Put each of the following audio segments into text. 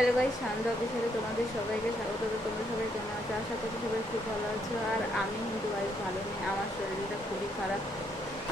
Hello guys, শান্ত অফিসারে তোমাদের সবাইকে স্বাগত। তোমরা সবাই কেমন আছো? আশা করি সবাই খুব ভালো আছো। আর আমি কিন্তু গাইস ভালো নেই, আমার শরীরটা খুবই খারাপ।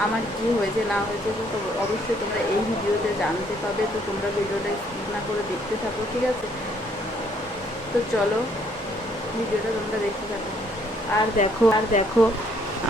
আমার কি হয়েছে না হয়েছে তো অবশ্যই তোমরা এই ভিডিওতে জানতে পাবে। তো তোমরা ভিডিওটা স্কিপ না করে দেখতে থাকো, ঠিক আছে? তো চলো ভিডিওটা তোমরা দেখতে থাকো। আর দেখো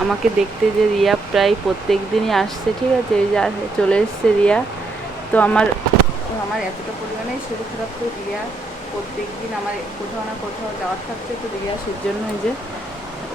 আমাকে দেখতে যে রিয়া প্রায় প্রত্যেক দিনই আসছে, ঠিক আছে? এই যে চলে এসছে রিয়া। তো আমার এতটা পরিমাণে শরীর খারাপ, তো রিয়া প্রত্যেক দিন আমার কোথাও না কোথাও যাওয়ার থাকছে। তো রিয়া সেই জন্য যে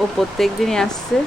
ও প্রত্যেক দিনই আসছে।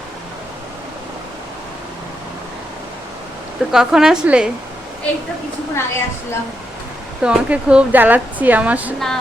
তো কখন আসলে? এই তো কিছুক্ষণ আগে আসলাম। তোমাকে খুব জ্বালাচ্ছি আমার না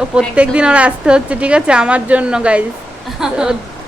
ও প্রত্যেক দিন ওর আসতে হচ্ছে, ঠিক আছে, আমার জন্য গাইজ।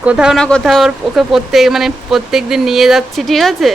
কোথাও না কোথাও ওকে প্রত্যেক দিন নিয়ে যাচ্ছি, ঠিক আছে?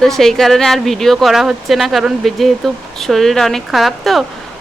তো সেই কারণে আর ভিডিও করা হচ্ছে না, কারণ যেহেতু শরীরটা অনেক খারাপ, তো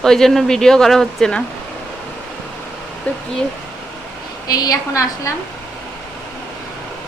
ওই জন্য ভিডিও করা হচ্ছে না। তো কি এই এখন আসলাম।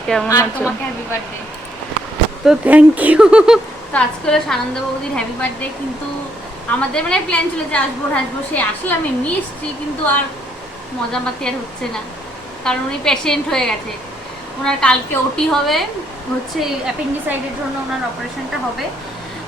কেমন আর আছো? তোমাকে হ্যাপি বার্থডে। তো থ্যাংক ইউ। তো আজকে হলো সানন্দ বৌদির হ্যাপি বার্থডে, কিন্তু আমাদের প্ল্যান ছিল যে আসবো সে আসলাম, এমনি এসছি, কিন্তু আর মজা মাতি আর হচ্ছে না, কারণ উনি পেশেন্ট হয়ে গেছে। ওনার কালকে ওটি হবে, হচ্ছে অ্যাপেন্ডিসাইডের জন্য ওনার অপারেশনটা হবে।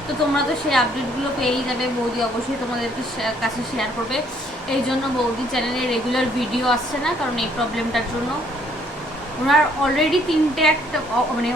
তো তোমরা তো সেই আপডেটগুলো পেয়েই যাবে, বৌদি অবশ্যই তোমাদেরকে কাছে শেয়ার করবে। এই জন্য বৌদি চ্যানেলে রেগুলার ভিডিও আসছে না, কারণ এই প্রবলেমটার জন্য। ওনার অলরেডি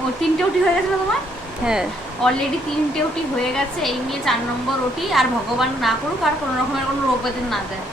ওর 3টে ওটি হয়ে গেছে না তোমার? হ্যাঁ, অলরেডি 3টে ওটি হয়ে গেছে, এই নিয়ে 4 নম্বর ওটি। আর ভগবান না করুক আর কোনো রকমের কোনো রোগ ব্যাধি না দেয়।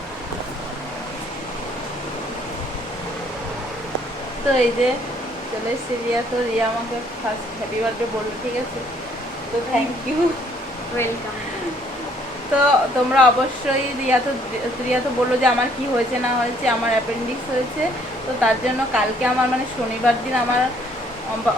তো এই যে চলে এসছি রিয়া। তো রিয়া আমাকে ফার্স্ট হ্যাপি বার্থডে বললো, ঠিক আছে? তো থ্যাংক ইউ, ওয়েলকাম। তো তোমরা অবশ্যই রিয়া তো বললো যে আমার কি হয়েছে না হয়েছে, আমার অ্যাপেন্ডিক্স হয়েছে। তো তার জন্য কালকে আমার শনিবার দিন আমার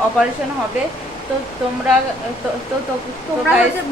অপারেশন হবে। তো তোমরা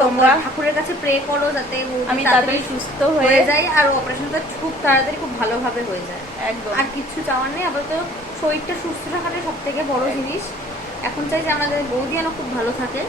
তোমরা ঠাকুরের কাছে প্রে করো যাতে আমি তাড়াতাড়ি সুস্থ হয়ে যাই, আর অপারেশনটা খুব তাড়াতাড়ি খুব ভালোভাবে হয়ে যায়। একদম। আর কিছু চাওয়ার নেই, আপাতত শরীরটা সুস্থ থাকাটাই সব থেকে বড় জিনিস। এখন চাই যে আমাদের বৌদি যেন খুব ভালো থাকে,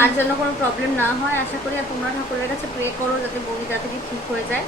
আর যেন কোনো প্রবলেম না হয় আশা করি। আর তোমরা ঠাকুরের কাছে প্রে করো যাতে বৌদি তাড়াতাড়ি ঠিক হয়ে যায়।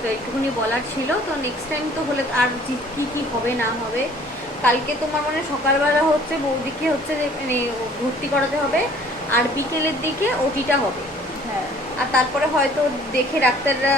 তো একটুখানি বলার ছিল। তো নেক্সট টাইম তো হলে আর কি হবে না হবে। কালকে তোমার সকালবেলা হচ্ছে বৌদিকে হচ্ছে ভর্তি করাতে হবে, আর বিকেলের দিকে ওটিটা হবে। হ্যাঁ, আর তারপরে হয়তো দেখে ডাক্তাররা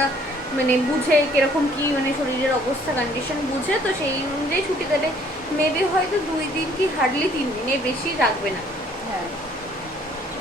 বুঝে কিরকম কি শরীরের অবস্থা কন্ডিশন বুঝে, তো সেই অনুযায়ী ছুটি দেবে। মেবি হয়তো 2 দিন কি হার্ডলি 3 দিন, এর বেশি রাখবে না। হ্যাঁ।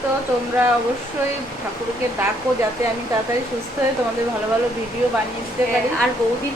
তো তোমরা অবশ্যই ঠাকুরকে ডাকো যাতে আমি তাড়াতাড়ি সুস্থ হয়ে তোমাদের ভালো ভালো ভিডিও বানিয়ে দিতে পারি। আর বৌদি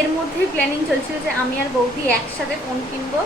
এর মধ্যে প্ল্যানিং চলছিল যে আমি আর বৌদি একসাথে ফোন কিনবো,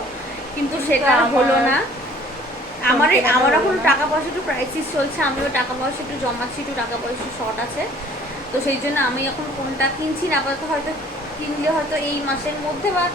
কিন্তু সেটা হলো না। আমার এখন টাকা পয়সা একটু ক্রাইসিস চলছে, আমিও টাকা পয়সা একটু জমাচ্ছি, একটু টাকা পয়সা শর্ট আছে। তো সেই জন্য আমি এখন ফোনটা কিনছি না আপাতত। হয়তো কিনলে হয়তো এই মাসের মধ্যে বা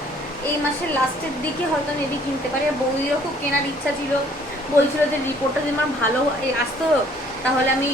এই মাসের লাস্টের দিকে হয়তো মেবি কিনতে পারি। আর বৌদিরও খুব কেনার ইচ্ছা ছিল, বলছিল যে রিপোর্টটা যদি আমার ভালো আসতো তাহলে আমি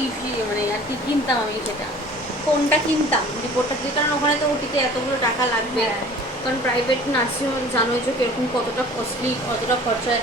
আর কি কিনতাম, আমি সেটা ফোনটা কিনতাম রিপোর্টটা দিয়ে, কারণ ওখানে তো ওটিতে এতগুলো টাকা লাগবে। কারণ প্রাইভেট নার্সিং জানোই যে কিরকম কতটা কস্টলি, কতটা খরচায়।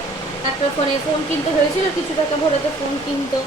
একটা ফোন কিনতে হয়েছিল, কিছু টাকা ভরে তো ফোন কিনতো,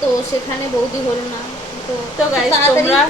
তো সেখানে বৌদি হলো না। তো গাইস, তোমরা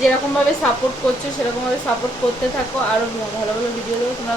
যেরকমভাবে সাপোর্ট করছো সেরকমভাবে সাপোর্ট করতে থাকো, আরও ভালো ভালো ভিডিও দেবো তোমরা।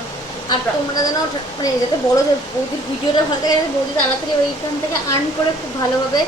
আর তোমরা যেন যাতে বড় যে বৌদির ভিডিওটা ভালো থাকে, বৌদি তাড়াতাড়ি ওইখান থেকে আর্ন করে খুব ভালোভাবে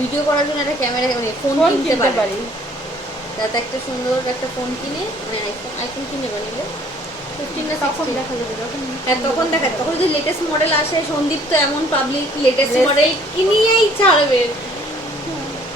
ভিডিও করার জন্য একটা ক্যামেরা ফোন কিনতে পারি, যাতে একটা সুন্দর একটা ফোন কিনে আইফোন কিনে বানিয়ে 15 না 16 দেখা যাবে যখন। হ্যাঁ, তখন যদি লেটেস্ট মডেল আসে, সন্দীপ তো এমন পাবলিক লেটেস্ট মডেল কিনিয়েই ছাড়বে।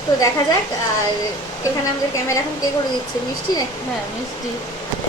তো দেখা যাক। আর এখানে আমাদের ক্যামেরা এখন কে করে দিচ্ছে? মিষ্টি নাকি? হ্যাঁ, মিষ্টি।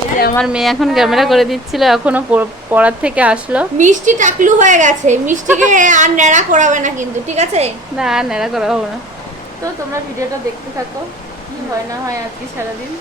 এই যে আমার মেয়ে এখন ক্যামেরা করে দিচ্ছিল, এখনো পড়ার থেকে আসলো। মিষ্টি টাকলু হয়ে গেছে, মিষ্টিকে আর ন্যাড়া করাবে না কিন্তু, ঠিক আছে? না, নেড়া করা হবে না। তো তোমরা ভিডিওটা দেখতে থাকো, কি হয় না হয় আজকে সারাদিন।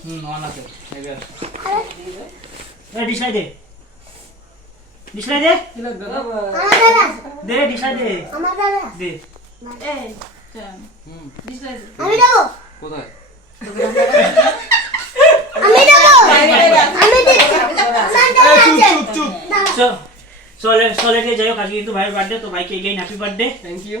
সলেটে যাই হোক, আজকে কিন্তু ভাইয়ের বার্থডে, তো ভাইকে again happy birthday. Thank you.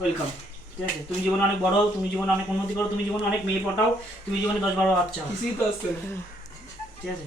Welcome. ঠিক আছে, তুমি জীবনে অনেক বড় হও, তুমি জীবনে অনেক উন্নতি করো, তুমি জীবনে অনেক মেয়ে পটাও, তুমি জীবনে 10-12 বাচ্চা হও। কিছুই তো আসছে না। ঠিক আছে,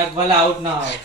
এক বলে আউট না হয়।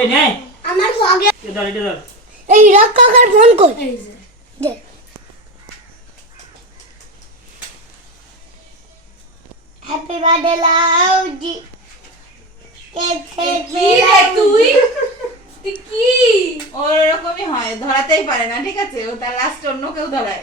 এই নে আমার তো আগে এটা ধর এই হিরক কাকার ফোন কর দে হ্যাপি বার্থডে লাউজি কি রে তুই তুই কি ওর এরকমই হয়, ধরাতেই পারে না। ঠিক আছে, ও তার লাস্ট অন্য কেউ ধরায়।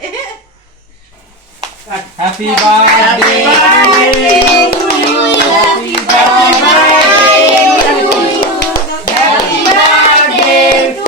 Happy birthday to you, happy birthday to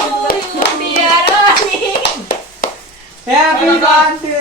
happy birthday.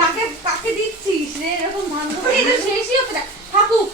কাকে কাকে দিচ্ছিস রে এরকম বান্ধবী? এই তো শেষই হবে না, থাকুক।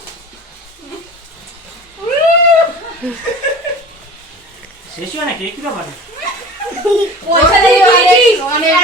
শেষ হয় না, কে কি ব্যাপার? পয়সা দিয়ে দিয়েছিস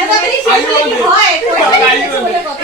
তাড়াতাড়ি শেষ হলে কি হয়? পয়সা দিয়ে দিয়েছিস বলে কথা।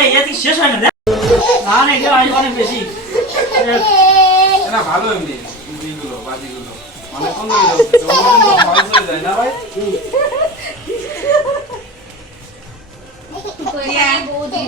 এই এত শেষ হয় না দেখ। না না, এটা অনেক বেশি। না ভালো এমনি এইগুলো বাজিগুলো মানে কোন ভয়েস হয়ে যায় না ভাই। তো এটা বৌদি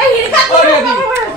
এই হিরকা,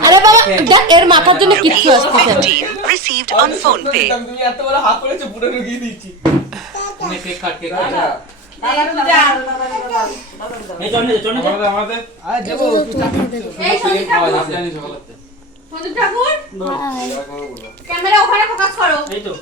আরে বাবা দেখ এর মাথার জন্য কিচ্ছু আসতেছে না। 15 received on phone pay. তুমি এত বড় হাত করেছো পুরো ঢুকিয়ে দিচ্ছি। তুমি কেক কাট কেক কাট। এই চল নে চল নে। আমাদের আমাদের আরে দেবো তুই চাকরি এই সন্দীপ ঠাকুর জানি সকালে সন্দীপ ঠাকুর ক্যামেরা ওখানে ফোকাস করো। এই তো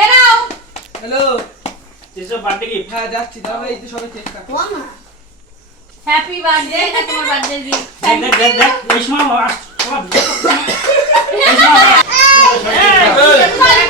এই নাও হ্যালো। এসব বার্থডে গিফট। হ্যাঁ যাচ্ছি দাঁড়া এই তো সবাই কেক কাট। হ্যাপি বার্থডে না তোমার বার্থডে গিফট। দেখ দেখ দেখ দেখ, এই সময় সব এই সময়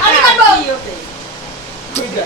আমি কাটবো। কই যা?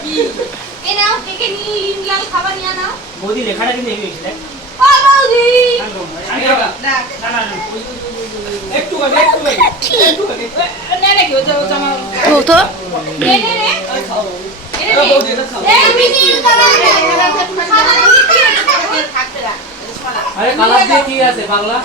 এই নাও কেকে নিয়ে লাল খাবার নিয়ে নাও। বৌদি লেখাটা কিন্তু এই হয়েছে দেখ। ও বৌদি আগে না না না একটু কাট একটু কাট একটু কাট। নে রে, ও জামা ও তো নে নে নে আরে খাও। এই আরে বৌদি এটা খাও। এই মিনি খাবার থাকতে রাখ। আরে কালার দিয়ে কি আছে পাগলা?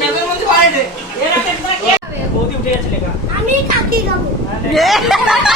নেবের মধ্যে পারে রে। বৌদি উঠে গেছে লেখা। আমি কাকি খাবো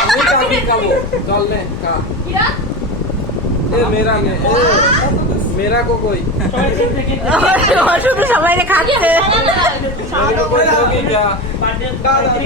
আমি কাকি খাবো চল নে কা কিরা এ মেরা নে এ মেরা কো কই শুধু সবাই রে খাচ্ছে। মেরা কো কই গয়া বার্থডে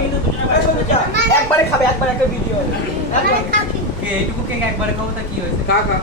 কিন্তু দুজনে বার্থডে একবারে খাবে একবার একটা ভিডিও। আমার কাকি কে এইটুকু কেক একবারে খাবো তা কি হয়েছে? কা কা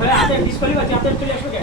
বলে আতে ডিসপ্লে আছে, আতে চলে আসবে।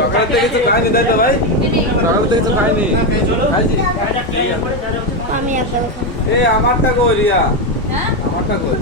সকাল থেকে কিছু খাইনি তাই তো ভাই সকাল থেকে কিছু খাইনি খাইছি এটা প্লে করে যা যা হচ্ছে আমি আপেল খাবো এ আমারটা কই রিয়া হ্যাঁ আমারটা কই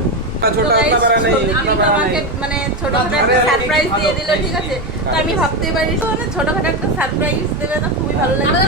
ছোটা ইতনা বড় নেই ইতনা বড় আমাকে নেই মানে ছোটখাটো একটা সারপ্রাইজ দিয়ে দিল। ঠিক আছে, তো আমি ভাবতেই পারি মানে ছোটখাটো একটা সারপ্রাইজ দেবে না, খুবই ভালো লাগবে।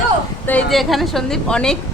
তো এই যে এখানে সন্দীপ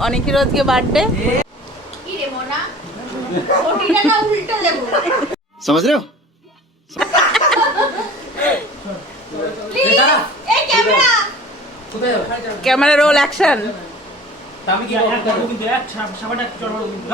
অনেকের আজকে বার্থডে। কি রে মোনা ওটিটা না উল্টো দেবো। समझ रहे हो প্লিজ এই ক্যামেরা কোথায় যাও? Camera roll action. আমি কি এক করব কিন্তু এক সাবাটা চড়বো কিন্তু।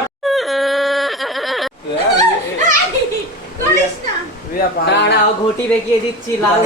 করিস না রিয়া পার দাঁড়াও ঘটি দেখিয়ে দিচ্ছি লাল।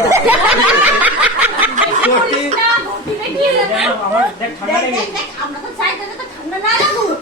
করিস না ঘটি দেখিয়ে দেবে। দেখ আমার দেখ ঠান্ডা দেখ লেগে দেখ দেখ আমরা তো চাই যাতে তো ঠান্ডা না লাগুক।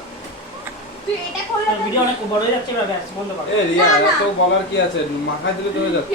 তুই এটা করলে তো ভিডিও অনেক বড় হয়ে যাচ্ছে, এবার ব্যাস বন্ধ কর। এ রিয়া এত বলার কি আছে মাথা দিলে তো হয়ে যাচ্ছে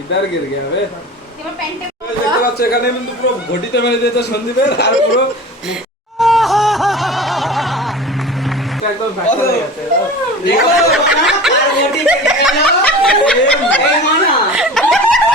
ইদার গির গয়া বে এবার প্যান্টে দেখতে পাচ্ছ এখানে কিন্তু পুরো ঘটিতে মেরে দিয়েছে সন্দীপের আর পুরো একদম ফ্যাক্টর হয়ে গেছে এই মানা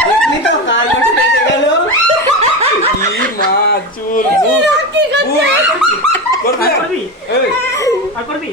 দেখলি তো কাল ঘটি দেখে গেল। কি মা চুল বুক করবি আর করবি? এই আর করবি?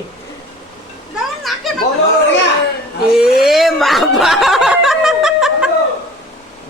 বলো রিয়া।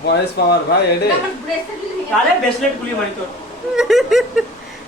ভয়েস পাওয়ার ভাই এডে আমার ব্রেসলেট নিয়ে তাহলে ব্রেসলেট গুলি মারি তোর।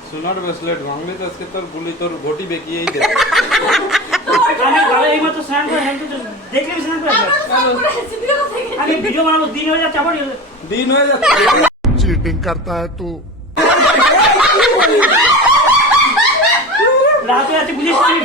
সুনার ব্রেসলেট ভাঙলে তো আজকে তোর গুলি তোর ঘটি বেকিয়েই দে আমি ভালো এই মতো স্নান করে হেলতে তো দেখলে স্নান করে আসবে। আমি ভিডিও বানাবো, দিন হয়ে যাচ্ছে আবার দিন হয়ে যাচ্ছে चीटिंग करता है तू রাতে আছে বুঝিস তুই?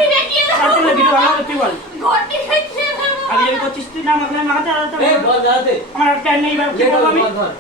রাতে ভিডিও বানাবো তুই বল। ঘটি দেখিয়ে দেবো। আগে যাবি করছিস তুই না আমাকে মাখাতে আলাদা এই বল দাঁড়াতে আমার আর টাইম নেই এবার কি লেট করবো আমি ধর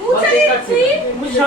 মুছে দিচ্ছি বুঝছ